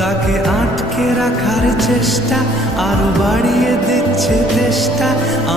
তাকে আটকে রাখার চেষ্টা আরো বাড়িয়ে দিচ্ছে চেষ্টা,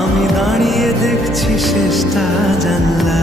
আমি দাঁড়িয়ে দেখছি শেষটা জানলা।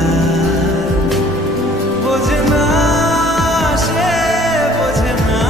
বোঝে না সে, বোঝে না,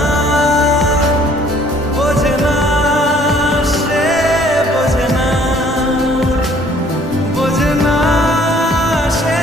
বোঝে না সে, বোঝে না, বোঝে না সে,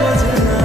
বোঝে না,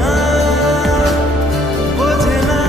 বোঝে না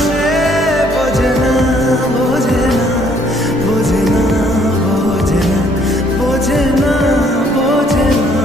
সে, বোঝে না, বোঝে না, বোঝে না, বোঝে না, বোঝে না, বোঝে না,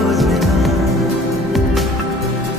বোঝে না।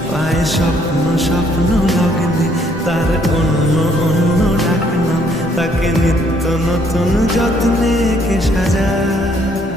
পায়ে স্বপ্ন স্বপ্ন লগ্নে তার অন্য অন্য ডাকনাম, তাকে নিত্য নতুন যত্নে কে সাজায়।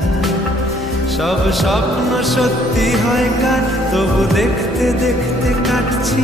সব স্বপ্ন সত্যি হয় কার, তবু দেখতে দেখতে কাটছি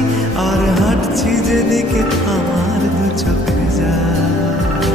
আর হাঁটছি যেদিকে আমার দু চোখে যায়।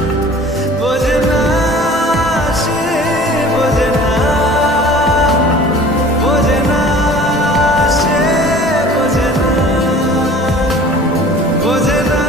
বোঝে না সে, বোঝে না, বোঝে না সে, বোঝে না, বোঝে না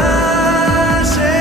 সে,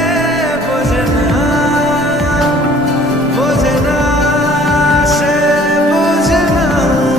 বোঝে না, বোঝে না সে, বোঝে না,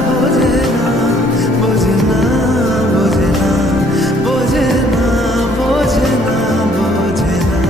বোঝে না, বোঝে না, বোঝে না, বোঝে না, বোঝে না, বোঝে না।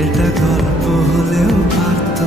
এটা গল্প হলেও পারত,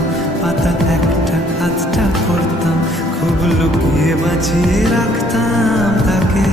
পাতা একটা হাতটা পড়তাম, খুব লুকিয়ে বাঁচিয়ে রাখতাম তাকে।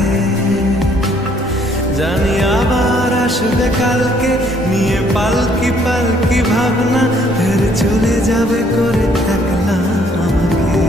জানি আবার আসবে কালকে, নিয়ে পালকি পালকি ভাবনা, ফের চলে যাবে করে একলা আমাকে।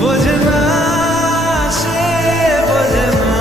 বোঝে না সে, বোঝে না,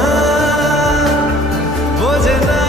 বোঝে না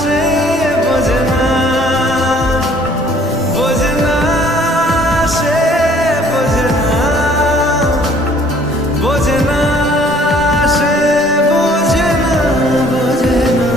সে, বোঝে না, বোঝে না সে, বোঝে না, বোঝে না সে, বোঝে না, বোঝে না,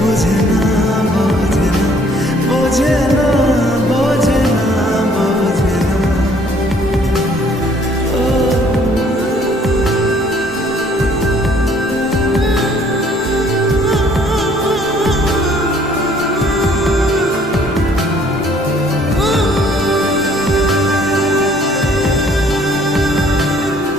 বোঝে না, বোঝে না, বোঝে না, বোঝে না, বোঝে না।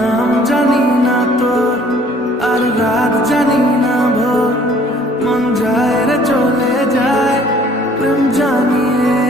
নাম জানি না তোর, আর রাত জানি না ভোর, মন যায় রে চলে যায় প্রেম জানিয়ে।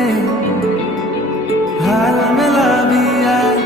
হাল মেলাবি আয়,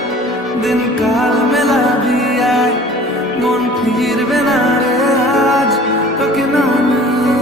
দিন কাল মেলাবি আয়, মন ফিরবে না রে আজ তোকে না নিয়ে।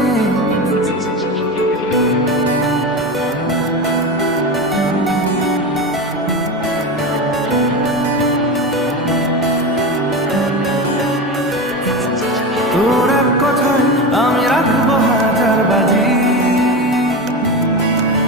তোর এক কথায় আমি রাখবো হাজার বাজি,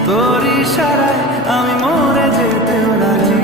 তোর ইশারায় আমি মরে যেতেও রাজি।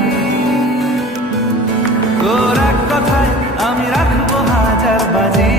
তোর এক কথায় আমি রাখবো হাজার বাজি,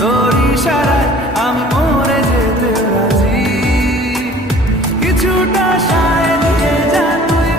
তোর ইশারায় আমি মরে যেতেও রাজি। কিছুটা সায় দিয়ে যা তুই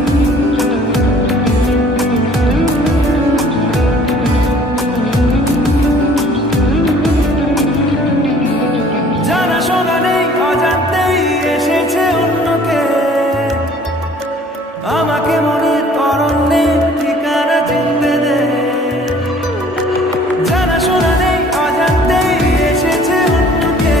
জানা শোনা নেই, অজান্তেই এসেছে অন্যকে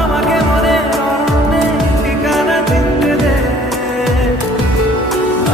আমাকে মনে অরণ্যে ঠিকানা চিনতে দে।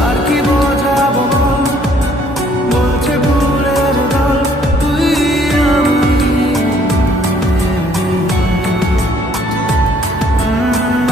আর কি বোঝাবো বল, বলছে ভুলের দল তুই আমি।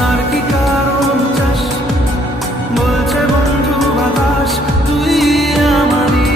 আর কি কারণ চাস, বলছে বন্ধু বাতাস তুই আমারই।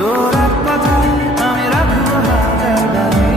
তোর এক কথায় আমি রাখবো হাজার দাবি,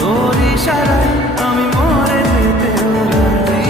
তোর ইশারায় আমি মরে যেতেও রাজি।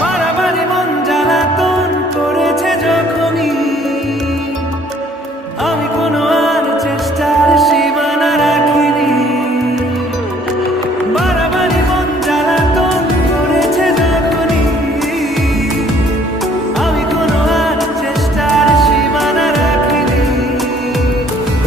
বাড়াবাড়ি মন জ্বালাতন করেছে যখনই, আমি কোনো আর চেষ্টার সীমানা রাখিনি। বাড়াবাড়ি মন জ্বালাতন করেছে যখনই, আমি কোনো আর চেষ্টার সীমানা রাখিনি।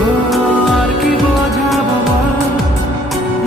ও আর কি বোঝাবো বল,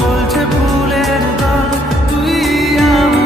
বলছে ভুলের দল তুই আমি।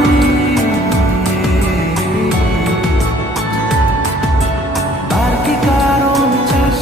আর কি কারণ চাস,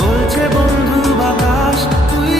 বলছে বন্ধু বাতাস তুই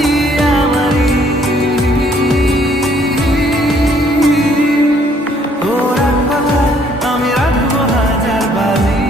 আমারই। তোর এক কথায় আমি রাখবো হাজার বাজি,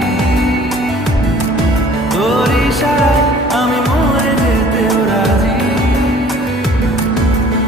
তোর ইশারায় আমি মরে যেতেও রাজি।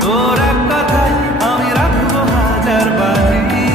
তোর এক কথায় আমি রাখবো হাজার বাজি,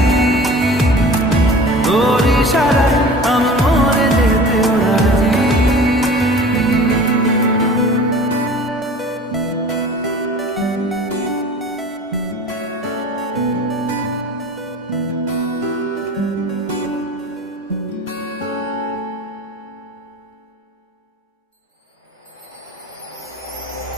তোর ইশারায় আমি মরে যেতেও রাজি।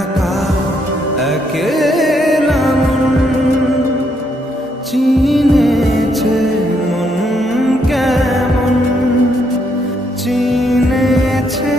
একা একেলা মন চিনেছে, মন কেমন চিনেছে,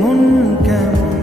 মন কেমন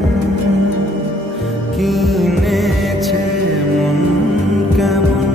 কিনেছে, মন কেমন।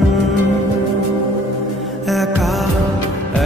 একা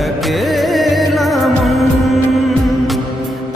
একেলা মন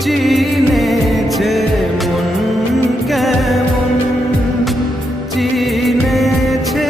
চিনেছে, মন কেমন চিনেছে,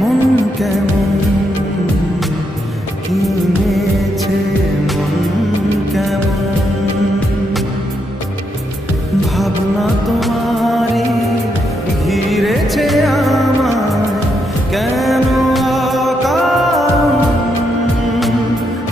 মন কেমন কিনেছে, মন কেমন। ভাবনা তোমারই ঘিরেছে আমায়, কেন অকারণ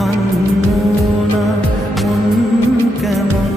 আনমনা, মন কেমন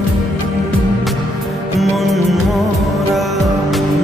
মন মরা, মন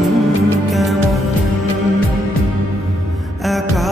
কেমন। একা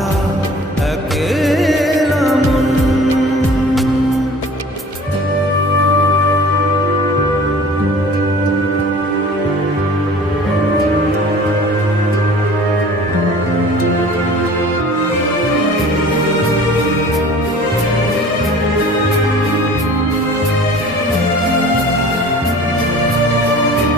একেলা মন।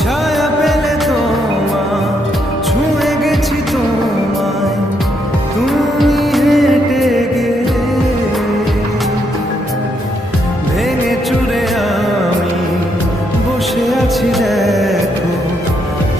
ছায়া পেলে তোমার ছুঁয়ে গেছি তোমায়, তুমি হেঁটে গেলে ভেঙে চুরে আমি বসে আছি দেখো,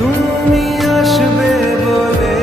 তুমি আসবে বলে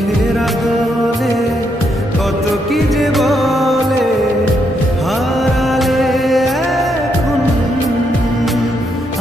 ঘেরা দলে কত কি যে বলে। হারালে এখন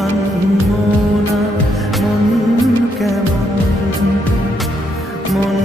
আনমনা, মন কেমন মন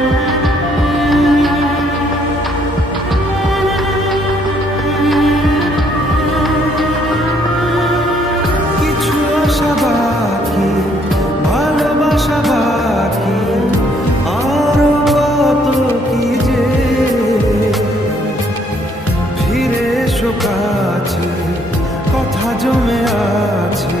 জমে আছি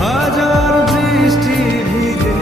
হাজার বৃষ্টি ভিজে।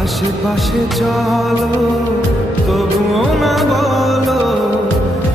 আশেপাশে চলো তবুও না বলো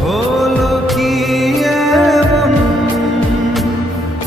হলো কি এমন।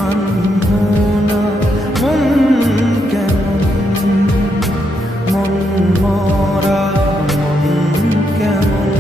আনমনা মন কেমন, মন মরা মন কেমন,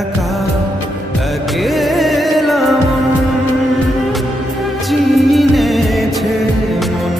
একা একেলা মন চিনেছে মন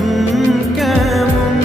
কেমন,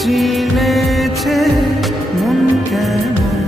চিনেছে মন কেমন,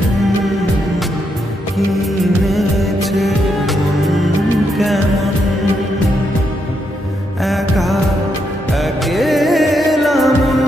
কিনেছে মন কেমন, একা একেলা মন।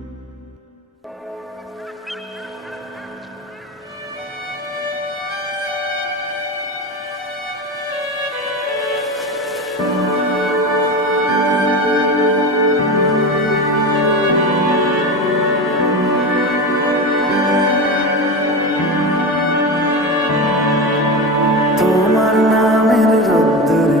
তোমার নামের রোদ্দুরে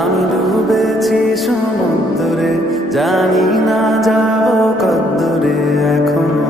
আমি ডুবেছি সমুদ্রে, জানি না যাব কদ্দুরে এখনো।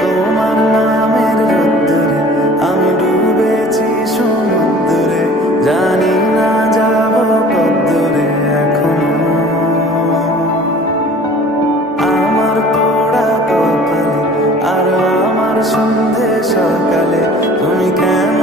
তোমার নামের রোদ্দুরে আমি ডুবেছি সমুদ্রে, জানি না যাব কদ্দুরে এখনো। আমার পোড়া কপালে আর আমার সন্ধে সকালে তুমি কেন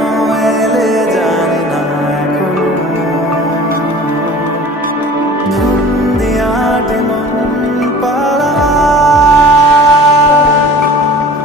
এলে জানি না এখনো। ধুন্দিয়াটে মন পাড়া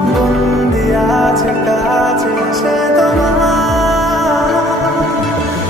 বন্দি আছে কাছে সে তোমার।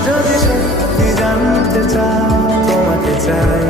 যদি সত্যি জানতে চাও তোমাকে চাই,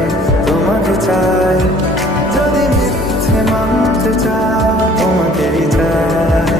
তোমাকে চাই। যদি মিথ্যে মানতে চাও তোমাকেই চাই।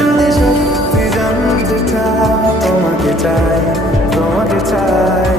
যদি সত্যি জানতে চাও তোমাকে চাই, তোমাকে চাই।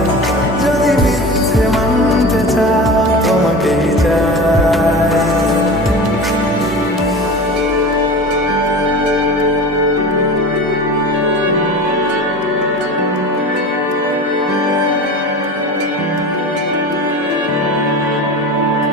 যদি মিথ্যে মানতে চাও তোমাকেই চাই।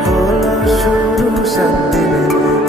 হলো শুরু সাত দিনে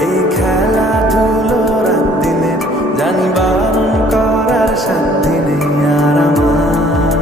এই খেলাধুলো রাত দিনে, জানি বারণ করার সাত দিনে আর আমার।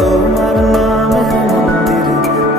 তোমার নামের মন্দিরে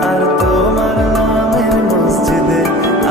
আর তোমার নামের মসজিদে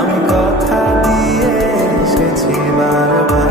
আমি কথা দিয়ে এসেছি বারবার।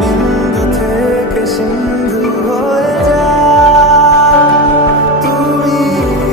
বিন্দু থেকে সিন্ধু হয়ে যা তুমি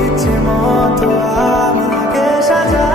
ইচ্ছে মতো আমাকে সাজা।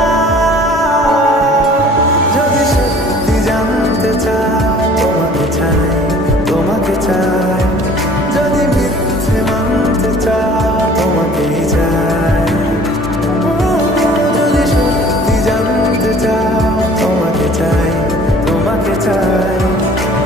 যদি সত্যি জানতে চাও তোমাকে চাই, তোমাকে চাই। যদি মিথ্যে মানতে চাও তোমাকেই চাই। যদি সত্যি জানতে চাও তোমাকে চাই, তোমাকে চাই।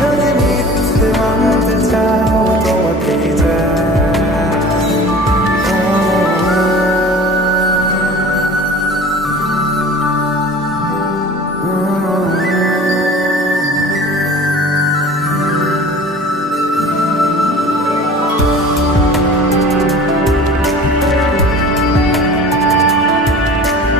যদি মিথ্যে মানতে চাও তোমাকেই চাই।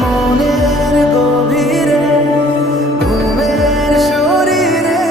মনের গভীরে ঘুমের শরীরে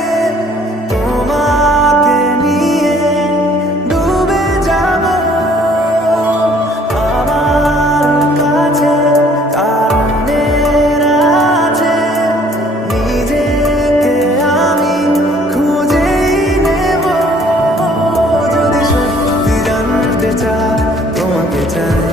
তোমাকে নিয়ে ডুবে যাব। আমার কাছে কারণের আছে, নিজেকে আমি খুঁজেই নেব। যদি সত্যি জানতে চাও তোমাকে চাই,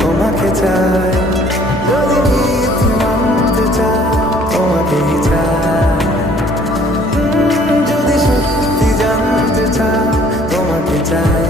তোমাকে চাই। যদি মিথ্যে মানতে চাও তোমাকেই চাই। যদি সত্যি জানতে চাও তোমাকে চাই,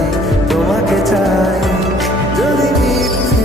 তোমাকে চাই। যদি মিথ্যে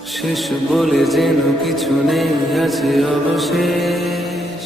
শেষ বলে যেন কিছু নেই, আছে অবশেষ।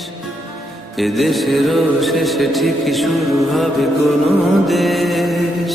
এ দেশেরও শেষে ঠিকই শুরু হবে কোনো দেশ।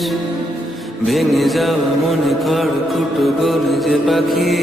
ভেঙে যাওয়া মনে খড়কুটো গলে যে পাখি,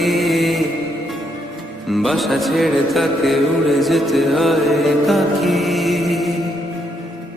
বাসা ছেড়ে তাকে উড়ে যেতে হয় একাকী।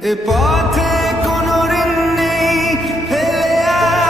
এ পথে কোনো ঋণ নেই, ফেলে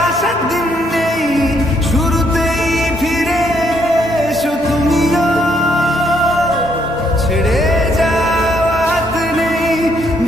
আসার দিন নেই, শুরুতেই ফিরে এসো তুমিও। ছেড়ে যাওয়া হাত নেই,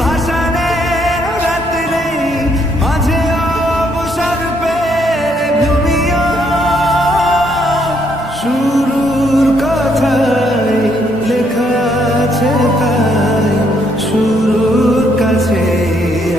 ভাসানের রাত নেই, মাঝে অবসর পেলে ঘুমিও। শুরুর কথাই লেখা আছে তাই, শুরুর কাছে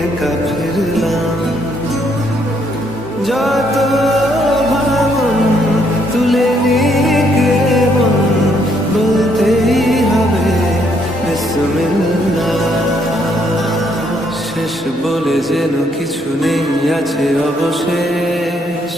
একা ফিরলাম। যত ভাবন তুলে নিয়ে বলতেই হবে বিসমিল্লাহ। শেষ বলে যেন কিছু নেই, আছে অবশেষ।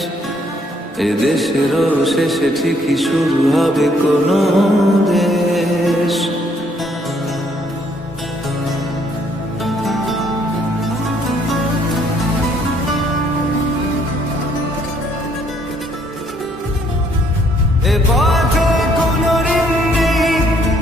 এ দেশেরও শেষে ঠিকই শুরু হবে কোনো দেশ। এ পথে কোনো ঋণ নেই,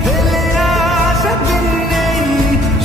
ফেলে আসার দিন নেই,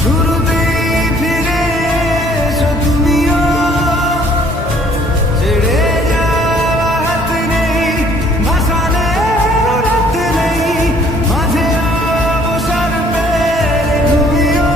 শুরুতেই ফিরে এসো তুমিও। ছেড়ে যাওয়া হাত নেই, ভাসানের রাত নেই, মাঝে অবসর পেলে ঘুমিও।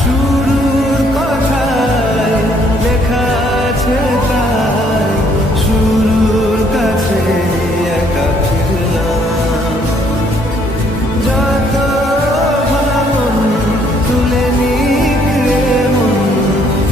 শুরুর কথায় লেখা আছে তাই, শুরুর কাছে একা ফিরলাম। যত ভাবন তুলে নিয়ে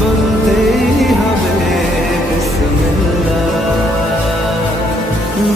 বলতেই হবে বিসমিল্লাহ।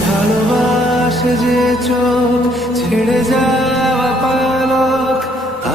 ভালোবাসে যে চোখ, ছেড়ে যাওয়া পালক,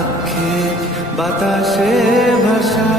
আক্ষেপ বাতাসে ভাসা।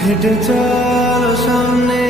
হেঁটে চলো সামনে,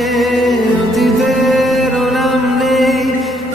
অতীতের নাম নেই,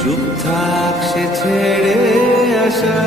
চুপ থাক সে ছেড়ে আসা।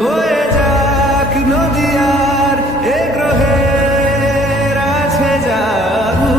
বয়ে যাক নদী আর এ গ্রহের আছে যাবো,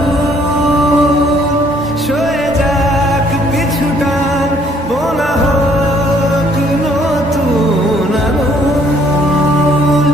সয়ে যাক পিছু টান, বোনা হোক নতুন আঙুল।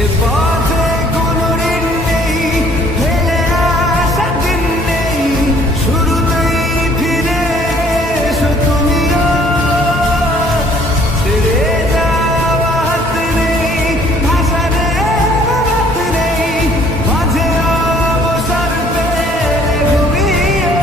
এ পথে কোনো ঋণ নেই, ফেলে আসার দিন নেই, শুরুতেই ফিরে এসো তুমিও। ছেড়ে যাওয়া হাত নেই, ভাসানের রাত নেই, মাঝে অবসর পেলে ঘুমিও।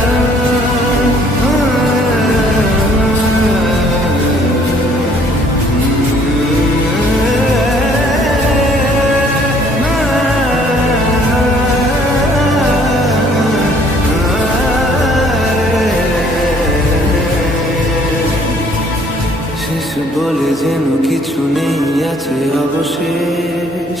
শেষ বলে যেন কিছু নেই, আছে অবশেষ।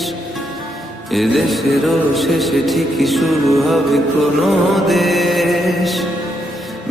এ দেশেরও শেষে ঠিকই শুরু হবে কোনো দেশ।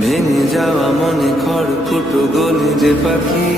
ভেঙে যাওয়া মনে খড়কুটো গলে যে পাখি,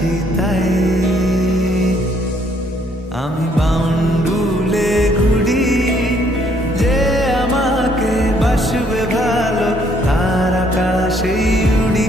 আছি তাই। আমি বাউন্ডুলে ঘুরি, যে আমাকে বাসবে ভালো তার আকাশেই উড়ি।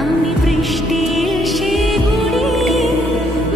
আমি বৃষ্টি এসে গুড়ি,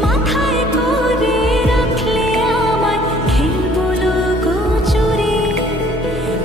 মাথায় করে রাখলে আমায় খেলবো লুকোচুরি,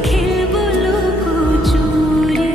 খেলবো লুকোচুরি।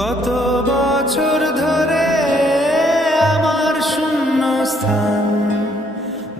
কত বছর ধরে আমার শূন্য স্থান,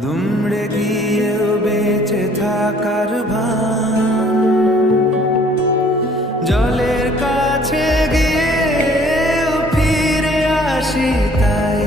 দুমড়ে গিয়েও বেঁচে থাকার ভান। জলের কাছে গিয়েও ফিরে আসি তাই,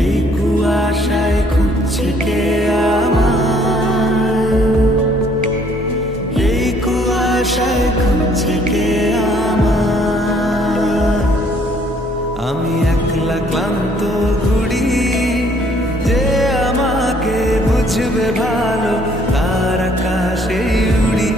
এই কুয়াশায় খুঁজছে কে আমায়, এই কুয়াশায় খুঁজছে কে আমায়। আমি একলা ক্লান্ত ঘুরি, যে আমাকে বুঝবে ভালো তার আকাশেই উড়ি।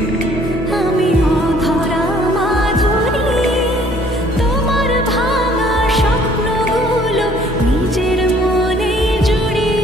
আমি অধরা মাধুরী, তোমার ভাঙা স্বপ্নগুলো নিজের মনে জুড়ি,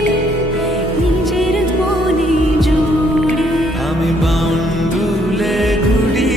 নিজের মনে জুড়ি। আমি বাউন্ডুলে ঘুরি,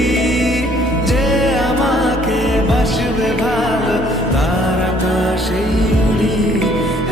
যে আমাকে বাসবে ভালো তার আকাশেই উড়ি।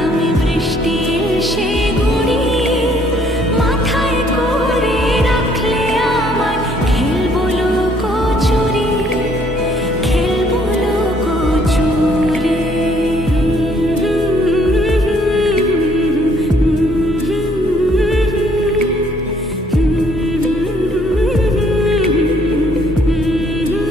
আমি বৃষ্টি এসে গুড়ি, মাথায় করে রাখলে আমায় খেলবো লুকোচুরি, খেলবো লুকোচুরি।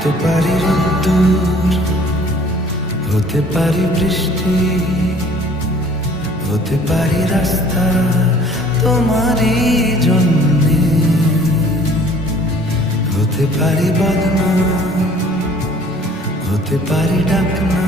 হতে পারি রোদ্দুর, হতে পারি বৃষ্টি, হতে পারি রাস্তা তোমারই জন্যে, হতে পারি বাদনা, হতে পারি ডাকনা,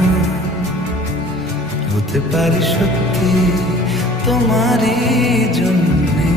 হতে পারি সত্যি তোমারই জন্যে,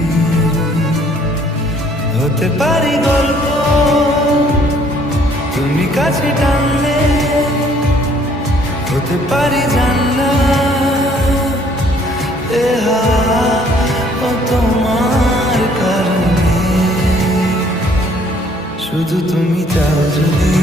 হতে পারি গল্প তুমি কাছে টানলে, হতে পারি জানলা এ ও তোমার কারণে। শুধু তুমি চাও যদি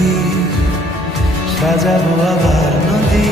সাজাবো আবার নদী,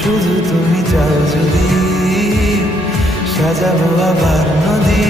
শুধু তুমি চাও যদি সাজাবো আবার নদী।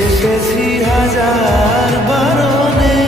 এসেছি হাজার বারণে,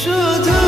শুধু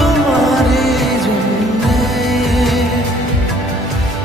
তোমারই জন্যে,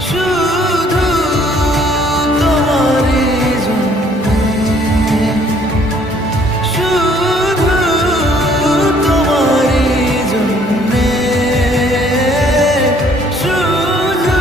শুধু তোমারই জন্যে, শুধু তোমারই জন্যে, শুধু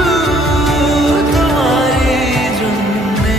তোমারই জন্যে।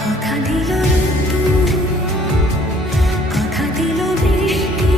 কথা দিল ঋতু, কথা দিল বৃষ্টি,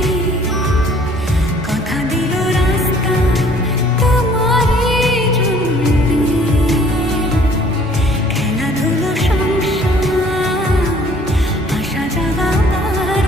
কথা দিল রাস্তা তোমারই জন্যে। খেলাধুলো সংসার, আশা জাগা বারবার,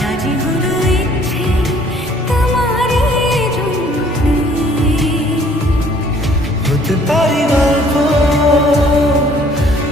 রাজি হলো ইচ্ছে তোমারই জন্যে। হতে পারি গল্প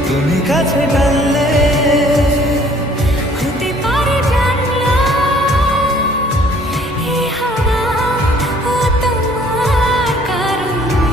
তুমি কাছে টানলে, হতে পারে জানলা এ হাওয়া ও তোমার কারণে।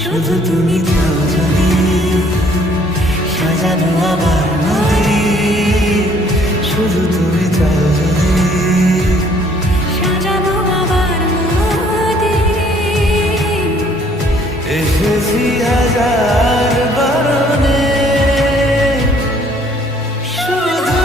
শুধু তুমি চাও যদি সাজানো আবার নদী, শুধু তুমি চাও যদি সাজানো আবার নদী। এসেছি হাজার বারণে, শুধু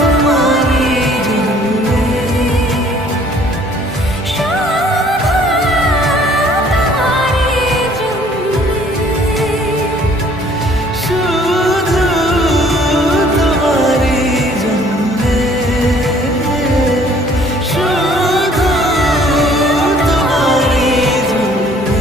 তোমারই জন্যে, শুধু তোমারই জন্যে। শুধু তোমারই জন্যে, শুধু তোমারই জন্যে।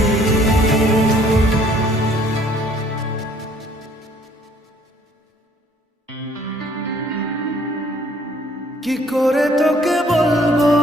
কি করে তোকে বলবো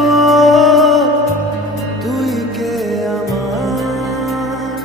তুই কে আমার,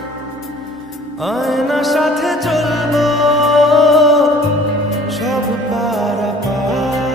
আয়নার সাথে চলবো সব পারাপার,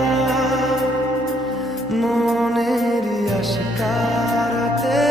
মনেরই আশকারাতে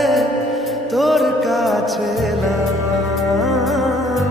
তোর কাছে এলাম,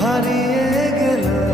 হারিয়ে গেলাম।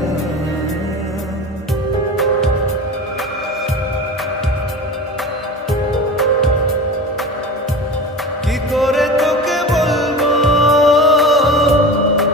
কি করে তোকে বলবো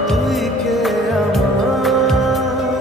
তুই কে আমার,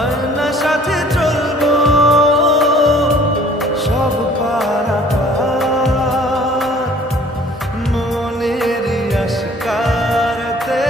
আয়নার সাথে চলবো সব পারাপার, মনেরই আশকারাতে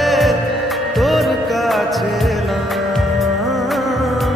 তোর কাছে এলাম,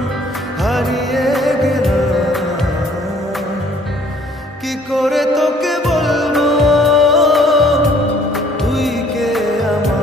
হারিয়ে গেলাম। কি করে তোকে বলবো তুই কে আমার।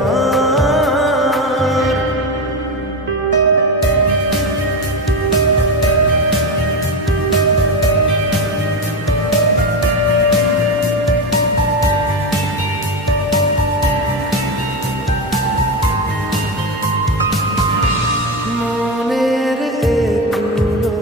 মনের একুলো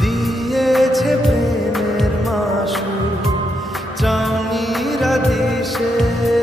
দিয়েছে প্রেমের মাসু, চাউনিরা দিশে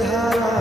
হারা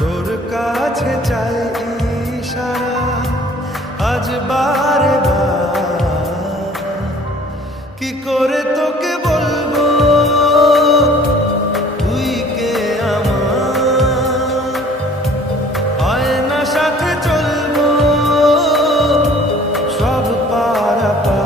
তোর কাছে চাই ইশারা, আজ বারে বার। কি করে তোকে বলবো তুই কে আমার, আয়নার সাথে চলবো সব পারাপার।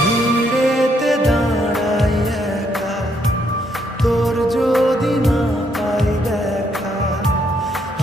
ভিড়েতে দাঁড়াই একা, তোর যদি না পাই দেখা,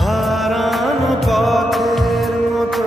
হারানো পথের মতো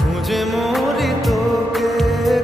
খুঁজে মরি তোকে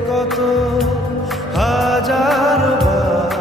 কত হাজার বার।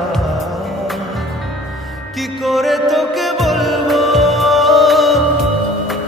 কি করে তোকে বলবো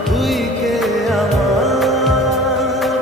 তুই কে আমার,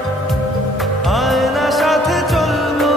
আয়নার সাথে চলবো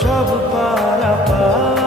সব পারাপার,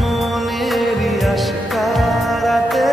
মনেরই আশকারাতে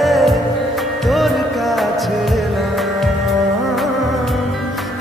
তোর কাছে এলাম,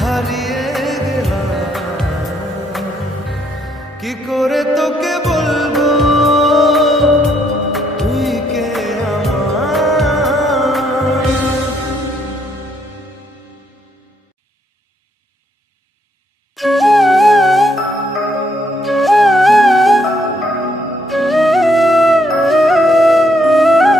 হারিয়ে গেলাম। কি করে তোকে বলবো তুই কে আমার।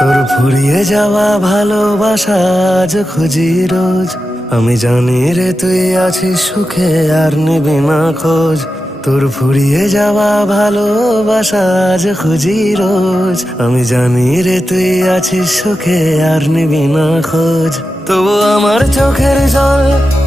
তোর ফুরিয়ে যাওয়া ভালোবাসা আজ খুঁজি রোজ, আমি জানি রে তুই আছিস সুখে আর নিবি না খোঁজ। তোর ফুরিয়ে যাওয়া ভালোবাসা আজ খুঁজি রোজ, আমি জানি রে তুই আছিস সুখে আর নিবি না খোঁজ। তবু আমার চোখের জল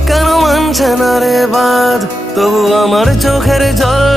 কেন মানছে না রে বাঁধ, তবু আমার চোখের জল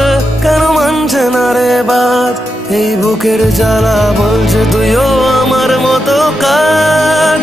কেন মানছে না রে বাঁধ। এই বুকের জ্বালা বলছে তুইও আমার মতো কাঁদ,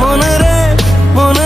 মনে রে মনে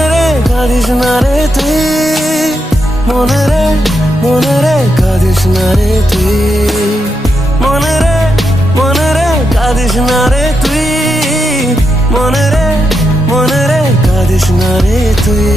তুই।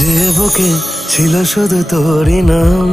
যে বুকে ছিল শুধু তোরই নাম,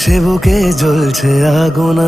সে বুকে জ্বলছে আগুন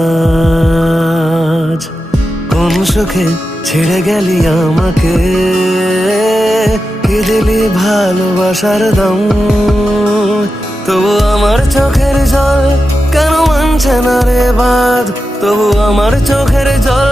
আজ। কোন সুখে ছেড়ে গেলি আমাকে, কি দিলি ভালোবাসার দাম। তবু আমার চোখের জল কেন মানছে না রে বাঁধ, তবু আমার চোখের জল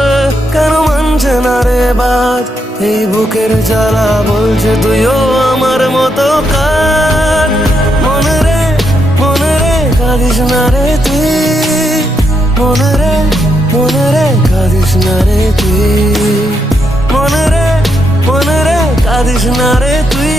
কেন মানছে না রে বাঁধ। এই বুকের জ্বালা বলছে তুইও আমার মতো কাঁদ। মনে রে কাঁদিস না রে তুই, মনে রে কাঁদিস না রে তুই, মনে রে কাঁদিস না রে তুই,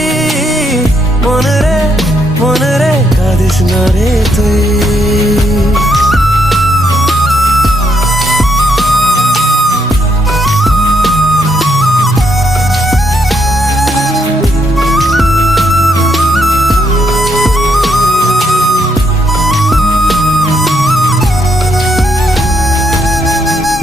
মনে রে কাঁদিস না রে তুই।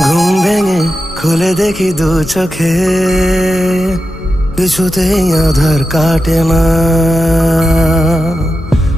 ঘুম ভেঙে খুলে দেখি দু চোখে, কিছুতেই আধার কাটে না।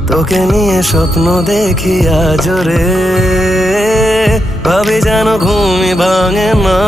তোকে নিয়ে স্বপ্ন দেখি আজ রে, ভাবি যেন ঘুমই ভাঙে না।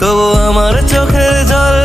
তবু আমার চোখের জল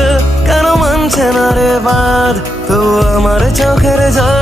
কেন মানছে না রে বাঁধ, তবু আমার চোখের জল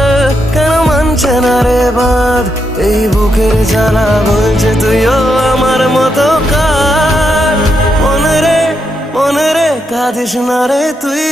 কেন মানছে না রে বাঁধ। এই বুকের জ্বালা বলছে তুইও আমার মতো কাঁদ। মনে রে কাঁদিস না রে তুই,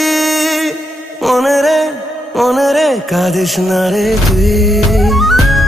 মনে রে কাঁদিস না রে তুই,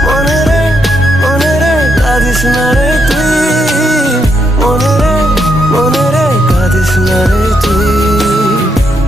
মনে রে কাঁদিস না রে তুই, মনে রে কাঁদিস না রে তুই,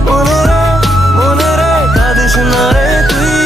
মনে রে কাঁদিস না রে তুই,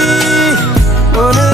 মনে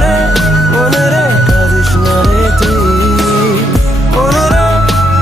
রে কাঁদিস না রে তুই,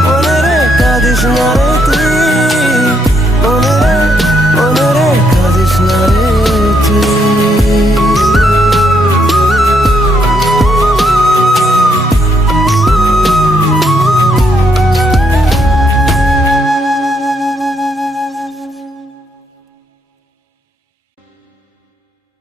মনে রে কাঁদিস না রে তুই, মনে রে কাঁদিস না রে তুই।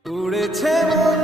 উড়েছে মন,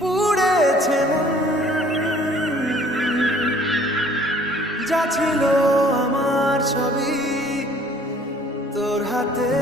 পুড়েছে মন, যা ছিল আমার ছবি তোর হাতে।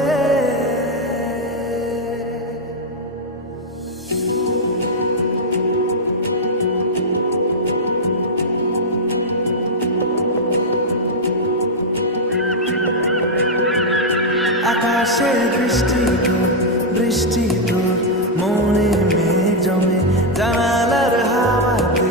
আকাশে বৃষ্টি তোর, বৃষ্টি তোর মনে মেঘ জমে, জানালার হাওয়াতে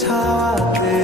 ছাওয়াতে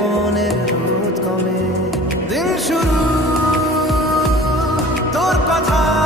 মনের রোদ কমে। দিন শুরু তোর কথায়,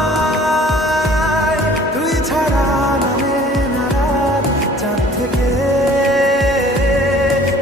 তুই ছাড়া নামে না রাত, চাঁদ থেকে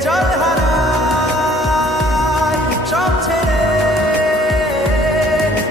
চল হারাই সব ছেড়ে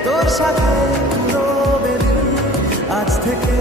তোর সাথে রবে দিন আজ থেকে।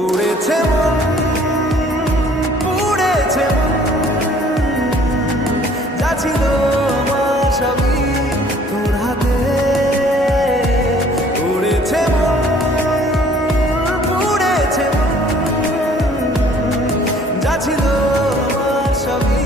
উড়েছে মন, পুড়েছে মন, যা ছিল আমার সবই তোর হাতে। উড়েছে মন, পুড়েছে মন, যা ছিল আমার সবই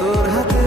তোর হাতে।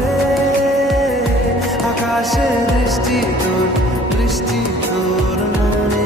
আকাশে বৃষ্টি তোর, বৃষ্টি তোর মনে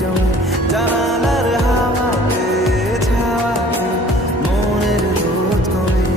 জমে, জানালার হাওয়াতে ছাওয়াতে মনের রোদ কমে।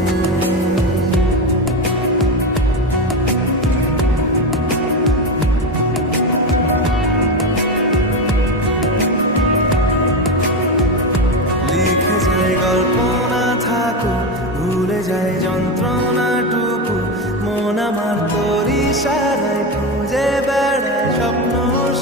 লিখে যায় গল্প না থাকো, ভুলে যায় যন্ত্রণাটুকু, মন আমার তোর ইশারায় খুঁজে বেড়ায় স্বপ্ন,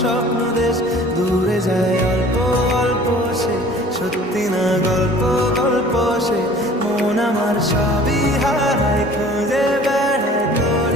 স্বপ্ন দেশ। দূরে যায় অল্প অল্প সে, সত্যি না গল্প, গল্প সে। মন আমার সবই হারায় খুঁজে বেড়ায় তোর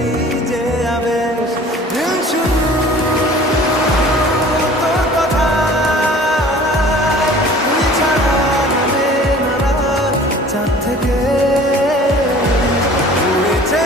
উড়েছে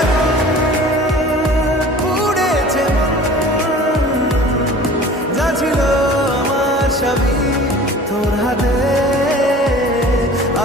উড়েছে যা ছিল আমার সবই তোর হাতে,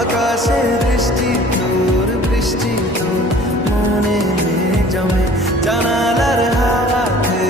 আকাশে দৃষ্টি তোর বৃষ্টি তোর মনে মেঘ জমে, জানালার হাওয়াতে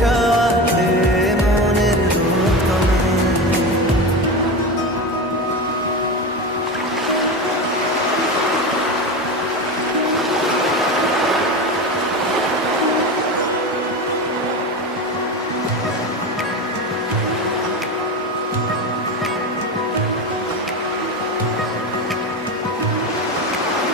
যাওয়াতে মনের রোদ কমে।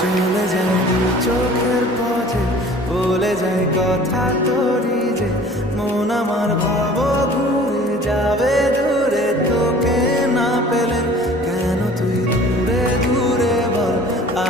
চলে যায় দু চোখের পথে, বলে যায় কথা তোরই যে, মন আমার ভাব ঘুরে যাবে দূরে তোকে না পেলে। কেন তুই দূরে দূরে বল,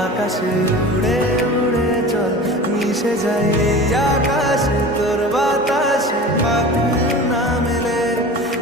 আকাশে উড়ে উড়ে চল, মিশে যায় এই আকাশে তোর বাতাসে পাখি না মেলে।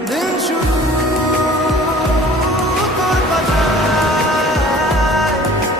দিন শুরু তোর কথায়,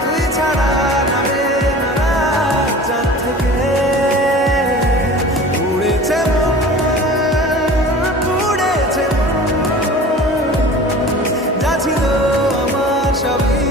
তুই ছাড়া নামে না রাত চাঁদ থেকে। উড়েছে উড়েছে যা ছিল আমার সবই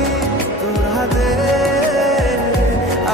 তোর হাতে,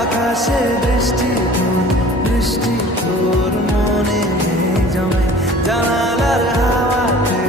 আকাশে বৃষ্টি তোর মনে মেঘ জমে, জানালার হাওয়াতে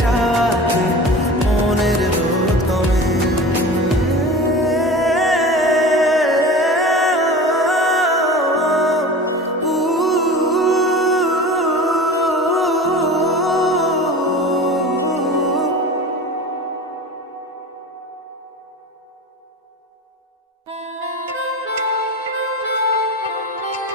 ছাওয়াতে মনের রোদ কমে।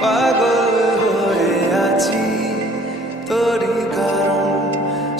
পাগল হয়ে আছি তোরই কারণ,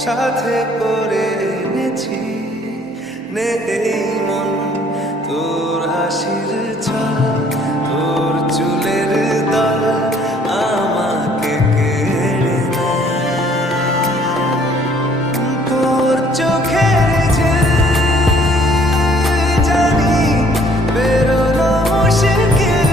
সাথে করে এনেছি নেই মন তোর হাসির ছল, তোর চুলের দল আমাকে কেড়ে নেয়। তোর চোখের ঝিল জানি বেরোনো মুশকিল,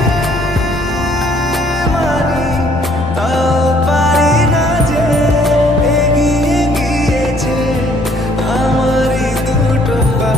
মানি তাও পারি না যে এগিয়ে গিয়েছে আমারই দুটো পা।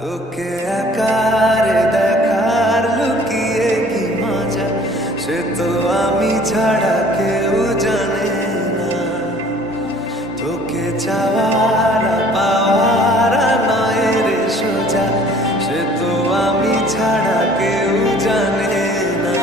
তোকে আকারে দেখার লুকিয়ে কি মজা, সে তো আমি ছাড়া কেউ জানে না। তোকে চাওয়ার পাওয়ার নয় রে সোজা, সে তো আমি ছাড়া কেউ জানে না।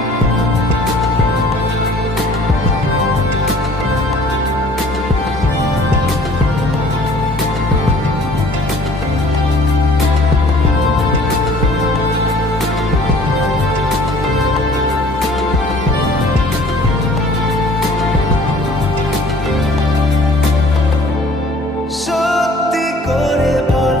সত্যি করে বল,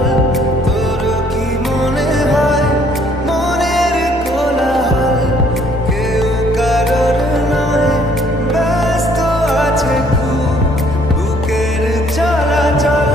তোর কি মনে হয় মনের কোলাহল কেউ কারোর নয়, ব্যস্ত আছে খুব বুকের চলাচল,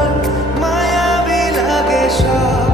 মায়াবী লাগে সব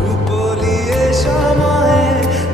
রূপলিয়ে সময়ে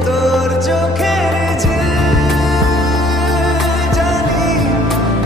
তোর চোখের ঝিল জানি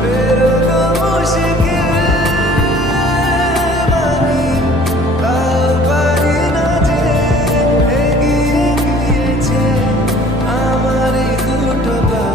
বেরোনো মুশকিল, মানি তাও পারি না যে এগিয়ে গিয়েছে আমারই দুটো পা।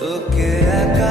তোকে একা